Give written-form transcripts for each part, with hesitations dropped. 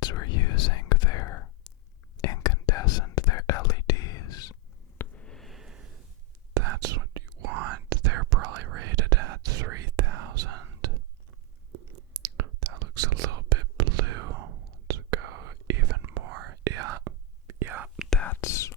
lights we're using, they're incandescent, they're LEDs. That's what you want. They're probably rated at 3,000. That looks a little bit blue. Let's go even more. Yeah, that's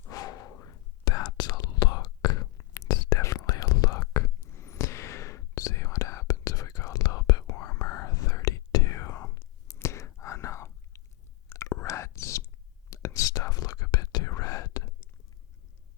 a look. It's definitely a look. Let's see what happens if we go a little bit warmer. 32. Oh no. Reds and stuff look a bit too red.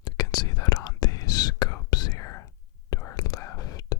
You can see that on these scopes here to our left.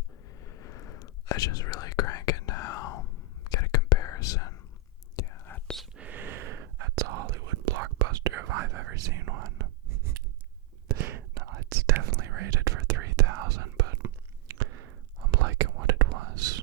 Let's just really crank it now. Get a comparison. Yeah, that's a Hollywood blockbuster if I've ever seen one. No, it's definitely rated for 3,000, but I'm liking what it was.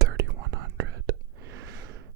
3,100.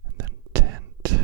And then tint.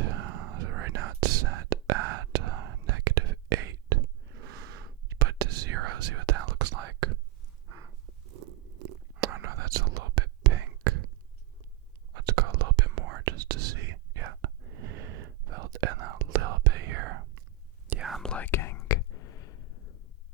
So right now it's set at -8. Let's put to 0, see what that looks like. Oh no, that's a little bit pink. Let's go a little bit more just to see. Yeah. Felt and a little bit here. Yeah, I'm liking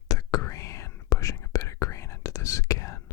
the green, pushing a bit of green into the skin.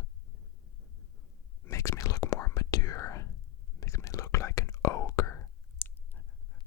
Makes me look more mature. Makes me look like an ogre.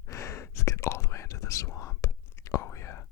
Let's get all the way into the swamp. Oh yeah,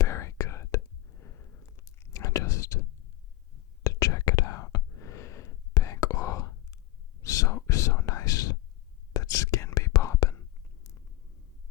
very good. And just to check it out. Pink, oh, so nice. That skin be popping.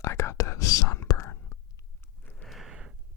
I got that sunburn.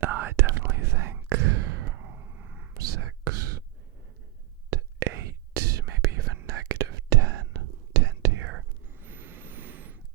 I definitely think 6 to 8, maybe even -10 tint here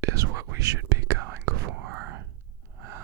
is what we should be going for.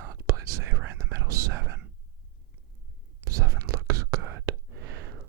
Let's play it safe right in the middle. 7. 7 looks good.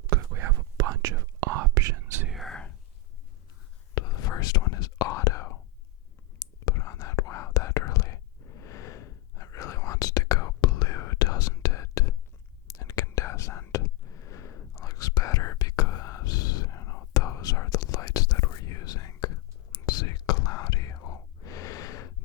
Looks like we have a bunch of options here. So the first one is auto. Put on that. Wow, that really wants to go blue, doesn't it? Incandescent. Looks better because, those are the lights that we're using. Let's see, cloudy. Oh,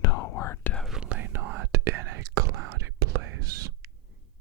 no, we're definitely not in a cloudy place.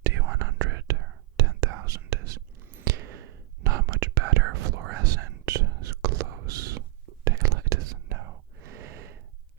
D100 or 10,000 is not much better. Fluorescent is close. Daylight is no.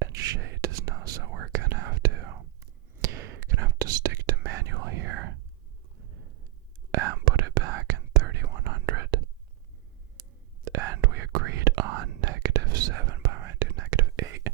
And shade is no, so we're gonna have to stick to manual here and put it back in 3,100. And we agreed on -7, but I might do -8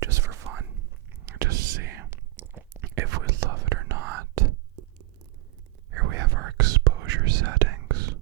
just for fun. Just see if we love it or not. Here we have our exposure settings.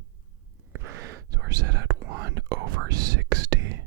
So we're set at 1/60.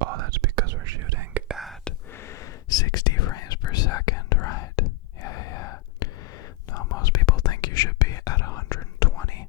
Oh, that's because we're shooting at 60 frames per second, right? Yeah. No, most people think you should be at 120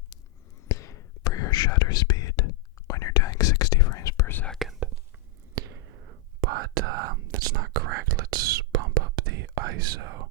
for your shutter speed when you're doing 60 frames per second. But that's not correct. Let's bump up the ISO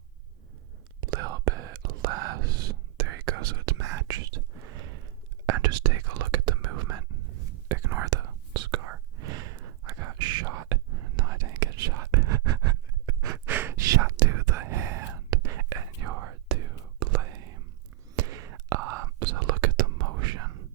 a little bit less. There you go, so it's matched. And just take a look at the movement. Ignore the scar. I got shot. No, I didn't get shot. Shot to the hand, and you're to blame. So look at the motion.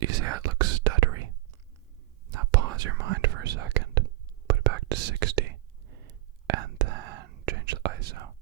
You see how it looks stuttery? Now pause your mind for a second. Put it back to 60. And then change the ISO.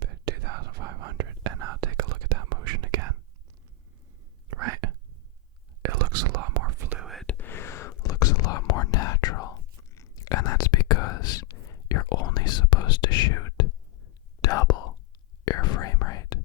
Put 2,500. And now take a look at that motion again. Right? It looks a lot more fluid. Looks a lot more natural. And that's because you're only supposed to shoot double your frame rate.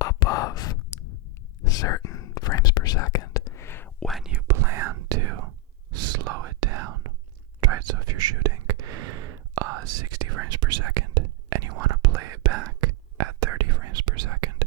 Above certain frames per second when you plan to slow it down. Right, so if you're shooting 60 frames per second and you want to play it back at 30 frames per second,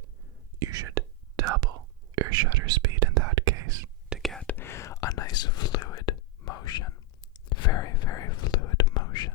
you should double your shutter speed in that case to get a nice fluid motion. Very, very fluid motion.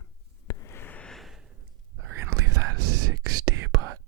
We're going to leave that at 60, but,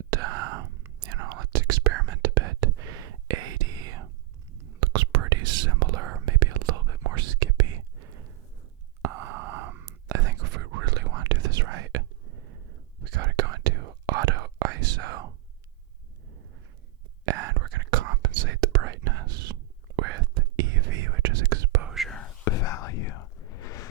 let's experiment a bit. 80 looks pretty similar, maybe a little bit more skippy.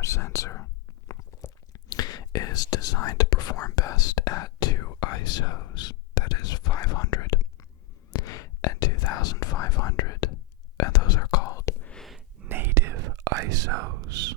camera sensor is designed to perform best at 2 ISOs, that is 500 and 2500, and those are called native ISOs,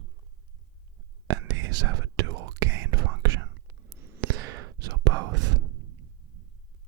and these have a dual gain function, so both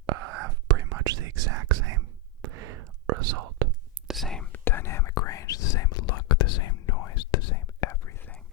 have pretty much the exact same result, the same dynamic range, the same look, the same noise, the same everything.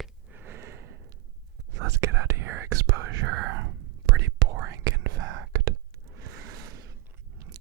So let's get out of here. Exposure, pretty boring in fact.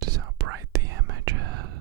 Just how bright the image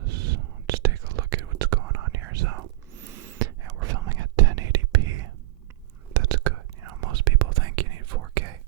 is. Let's take a look at what's going on here. So, yeah, we're filming at 1080p. That's good. You know, most people think you need 4K.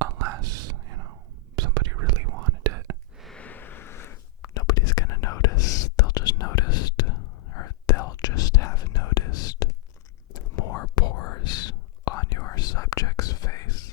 Unless, you know, somebody really wanted it. Nobody's gonna notice. They'll just have noticed more pores on your subject's face.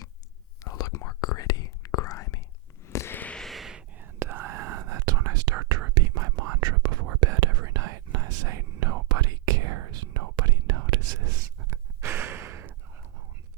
It'll look more gritty and grimy. And that's when I start to repeat my mantra before bed every night, and I say, nobody cares, nobody notices.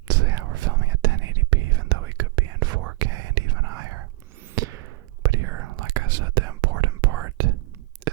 So yeah, we're filming at 1080p, even though we could be in 4K and even higher. But here, like I said, the important part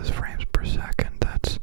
is frames per second. That's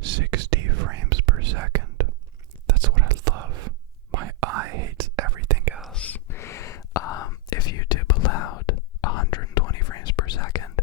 60 frames per second. That's what I love. My eye hates everything else. If YouTube allowed 120 frames per second,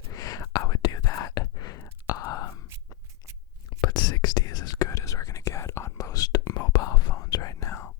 I would do that. But 60 is as good as we're gonna get on most mobile phones right now,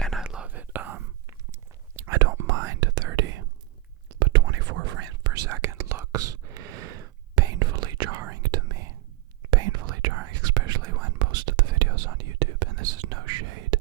and I love it. I don't mind 30, but 24 frames per second looks painfully jarring to me. Painfully jarring, especially when most of the videos on YouTube, and this is no shade,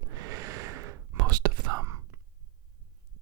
most of them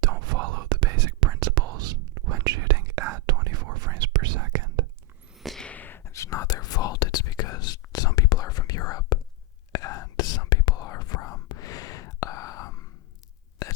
don't follow the basic principles when shooting at 24 frames per second. It's not their fault, it's because some people are from Europe, and some people are from,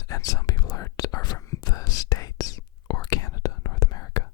and some people are from the States, or Canada, North America,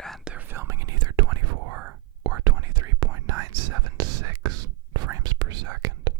and they're filming in either 24 or 23.976 frames per second.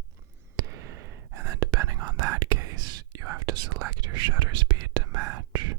And then depending on that case, you have to select your shutter speed to match.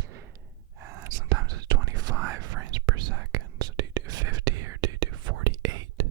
And sometimes it's 25 frames per second. So do you do 50 or do you do 48?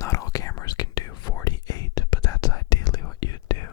Not all cameras can do 48, but that's ideally what you do.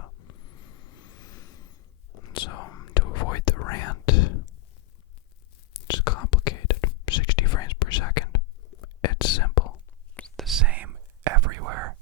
So to avoid the rant, it's complicated. 60 frames per second. It's simple. It's the same everywhere.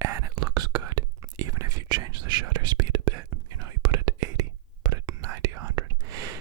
And it looks good, even if you change the shutter speed a bit. You know, you put it to 80, put it to 90, 100. It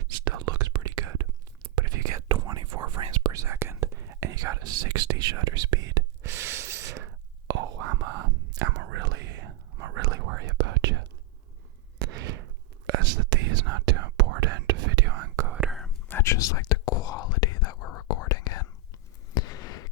still looks pretty good. But if you get 24 frames per second and you got a 60 shutter speed, oh, I'm really worry about you. SD is not too important. Video encoder, that's just like the quality that we're recording in.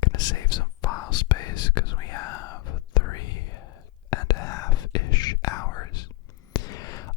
Gonna save some file space because we have 3.5-ish hours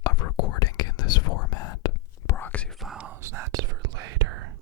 of recording in this format. Proxy files, that's for later.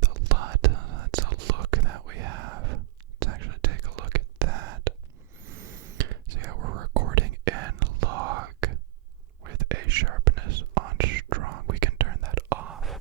The LUT, that's a look that we have. Let's actually take a look at that. So yeah, we're recording in log with a sharpness on strong. We can turn that off.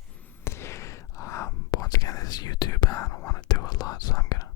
But once again, this is YouTube, and I don't want to do a lot, so I'm gonna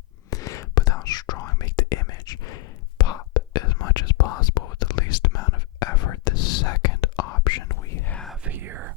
put down strong, make the image pop as much as possible with the least amount of effort. The second option we have here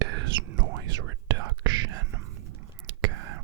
is noise reduction. Okay,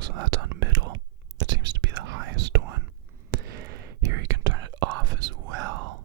so that's on middle. That seems to be the highest one. Here you can turn it off as well.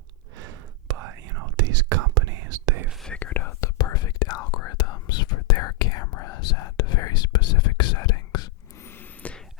But, you know, these companies, they've figured out the perfect algorithms for their cameras at very specific settings.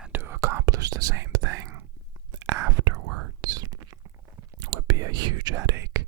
And to accomplish the same thing afterwards would be a huge headache.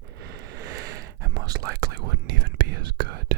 And most likely wouldn't even be as good,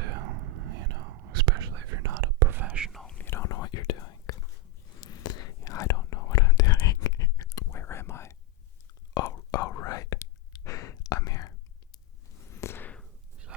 you know, especially if you're not a professional. You don't know what you're doing. Yeah, I don't know what I'm doing. Where am I? Oh, right. I'm here. So,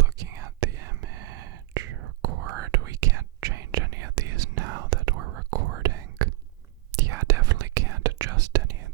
looking at the image, record. We can't change any of these now that we're recording. Yeah, definitely can't adjust any of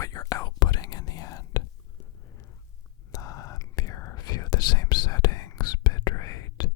what you're outputting in the end. Here are a few of the same settings, bitrate,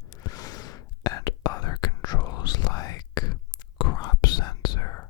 and other controls like crop sensor,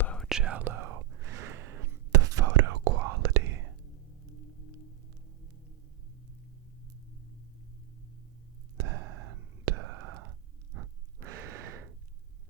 low jello, the photo quality.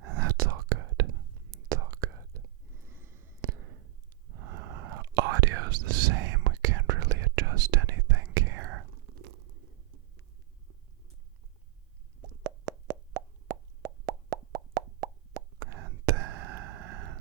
And that's all good. It's all good. Audio's the same. We can't really adjust anything here. And then,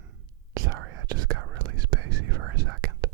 sorry, I just got really spacey for a second.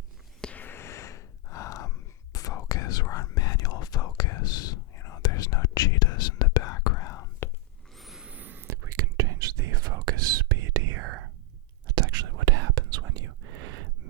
Focus, we're on manual focus. There's no cheetahs in the background. We can change the focus speed here. That's actually what happens when you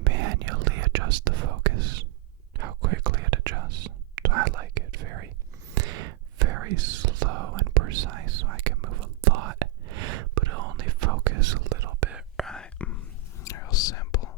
manually adjust the focus, how quickly it adjusts. So I like it very, very slow and precise, so I can move a lot, but only focus a little bit, right? Real simple.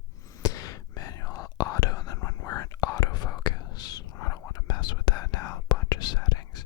Manual, auto, and then when we're in autofocus, I don't want to mess with that now, a bunch of settings.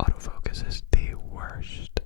Autofocus is the worst.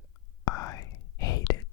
I hate it.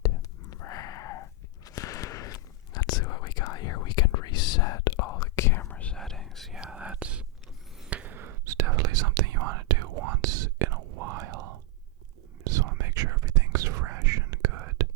Let's see what we got here. We can reset all the camera settings. Yeah, it's definitely something you want to do once in a while. Just want to make sure everything's fresh and good,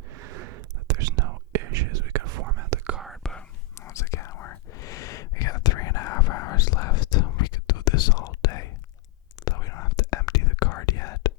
that there's no issues. We can format the card, but once again, we got 3.5 hours left. We could do this all day, so we don't have to empty the card yet.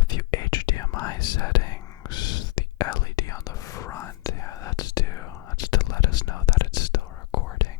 A few HDMI settings, the LED on the front, yeah, that's to let us know that it's still recording.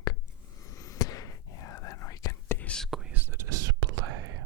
Yeah, then we can de-squeeze the display.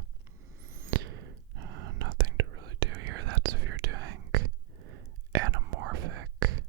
Nothing to really do here. That's if you're doing anamorphic.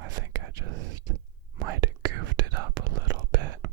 I think I just might have goofed it up a little bit.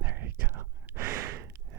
There you go.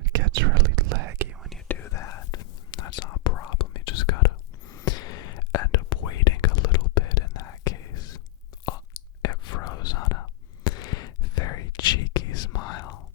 It gets really laggy when you do that. That's not a problem. You just gotta end up waiting a little bit in that case. Oh, it froze on a very cheeky smile.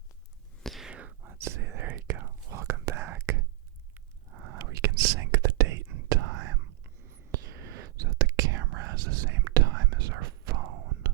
Let's see, there you go. Welcome back. We can sync the date and time so that the camera has the same time as our phone.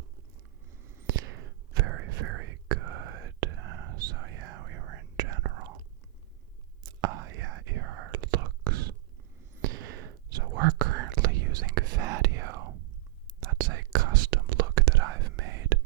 Very, very good. So yeah, we were in general. Yeah, here are looks. So we're currently using Vadio. That's a custom look that I've made.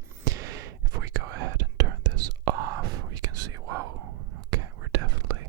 If we go ahead and turn this off, we can see, whoa, okay, we're definitely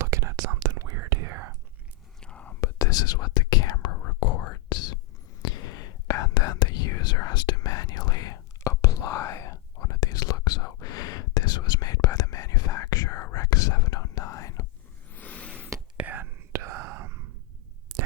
looking at something weird here. But this is what the camera records. And then the user has to manually apply one of these looks. So this was made by the manufacturer Rec 709. And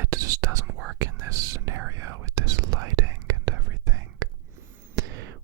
it just doesn't work in this scenario with this lighting and everything.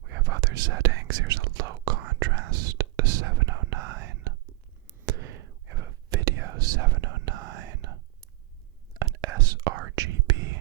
We have other settings. Here's a low contrast 709. We have a video 709. An sRGB,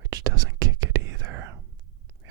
which doesn't kick it either. We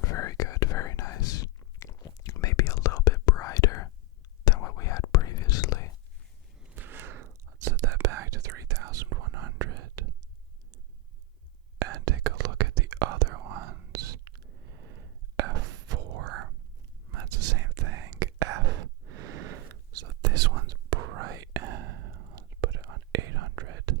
This one's bright. Let's put it on 800.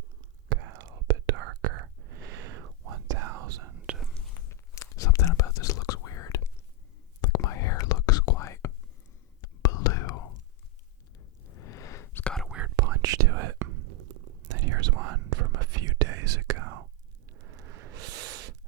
Okay, a little bit darker. 1000. Something about this looks weird. Like my hair looks quite blue. It's got a weird punch to it. And here's one from a few days ago.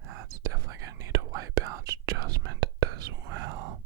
That's definitely going to need a white balance adjustment as well.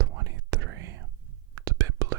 23. It's a bit blue.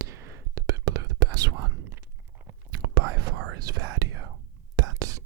It's a bit blue. The best one by far is Vadio. That's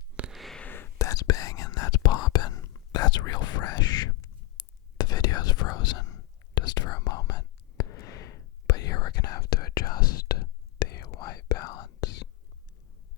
banging. That's popping. That's real fresh. The video's frozen just for a moment. But here we're going to have to adjust the white balance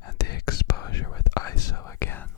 and the exposure with ISO again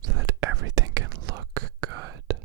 so that everything can look good.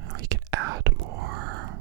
And we can add more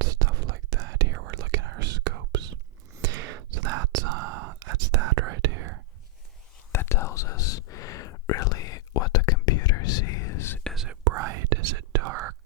stuff like that. Here we're looking at our scopes. So that's that right here. That tells us really what the computer sees. Is it bright? Is it dark?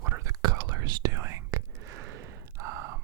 What are the colors doing?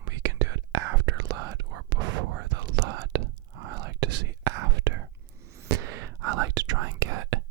We can do it after LUT or before the LUT. I like to see after. I like to try and get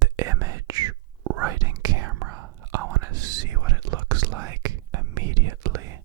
the image right in camera. I want to see what it looks like immediately.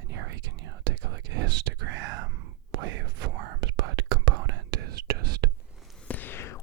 And here we can, take a look at histogram, waveforms, but component is just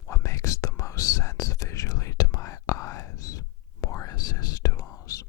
what makes the most sense visually to my eyes. More assist tools.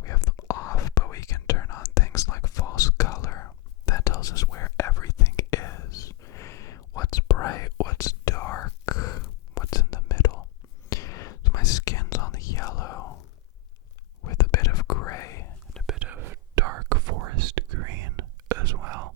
We have them off, but we can turn on things like false color. That tells us where everything is. What's bright, what's dark, what's in the middle. So my skin's on the yellow with a bit of gray and a bit of dark forest green as well.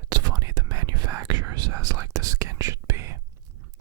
It's funny, the manufacturer says like the skin should be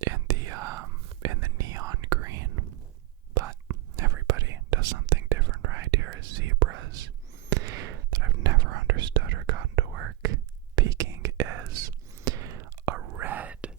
in the neon green, but everybody does something different, right? Here is zebras that I've never understood or gotten to work. Peking is a red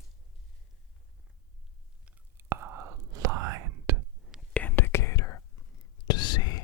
lined indicator to see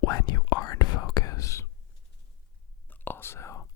when you are in focus. Also,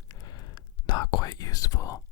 not quite useful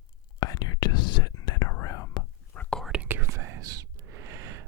when you're just sitting in a room recording your face.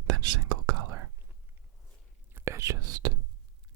Then single color. It's just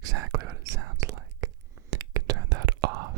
exactly what it sounds like. You can turn that off.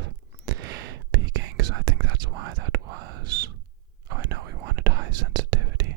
Peaking, so I think that's why that was. Oh, I know we wanted high sensitivity.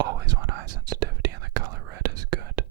Always want high sensitivity, and the color red is good.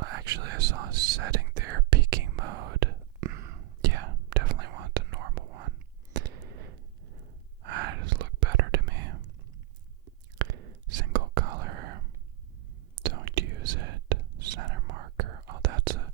Actually, I saw a setting there, peaking mode. Yeah, definitely want the normal one. That just look better to me. Single color. Don't use it. Center marker. Oh, that's a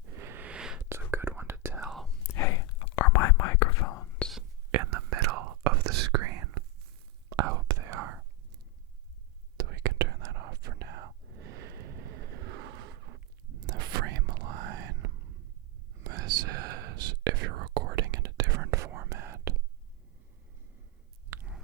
good one to tell. Hey, are my microphones in the middle of the screen? I hope they are. So we can turn that off for now. The frame align. This is if you're recording in a different format,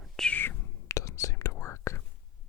which doesn't seem to work.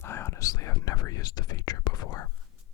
I honestly have never used the feature before.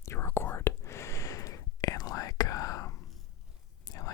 You record in like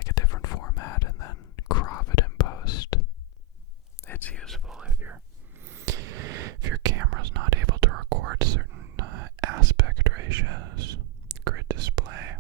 a different format and then crop it in post. It's useful if your camera's not able to record certain aspect ratios, grid display.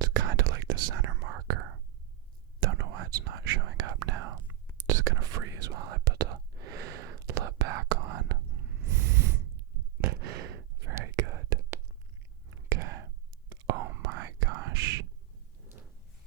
It's kind of like the center marker. Don't know why it's not showing up now. Just gonna freeze while I put the LUT back on. Very good. Okay. Oh my gosh.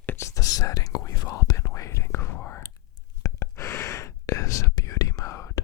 It's the setting we've all been waiting for. Is a beauty mode.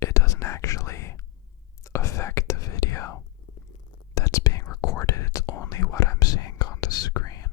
It doesn't actually affect the video that's being recorded. It's only what I'm seeing on the screen.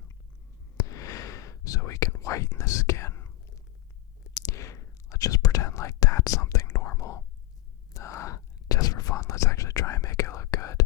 So we can whiten the skin. Let's just pretend like that's something normal. Just for fun, let's actually try and make it look good.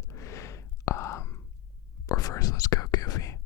Or first, let's go goofy.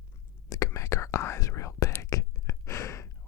We can make our eyes real big.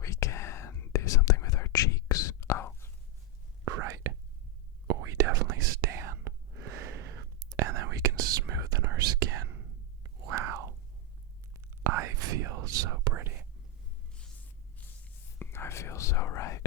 We can do something with our cheeks. Oh, right. We definitely stand. And then we can smoothen our skin. Wow. feels so pretty. I feel so right.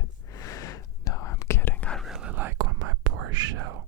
No, I'm kidding. I really like when my pores show.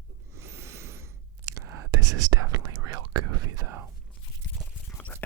This is definitely real goofy though.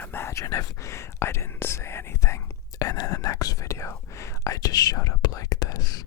Imagine if I didn't say anything and then the next video I just showed up like this.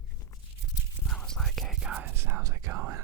I was like, hey guys, how's it going?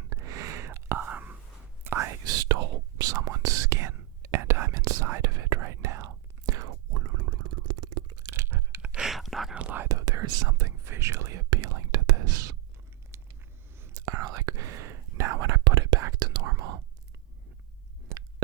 I stole someone's skin and I'm inside of it right now. I'm not gonna lie though, there is something visually appealing to this. I don't know, like, now when I put it back to normal,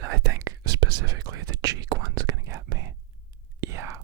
I think specifically the cheek one's gonna get me. Yeah,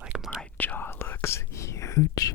like my jaw looks huge.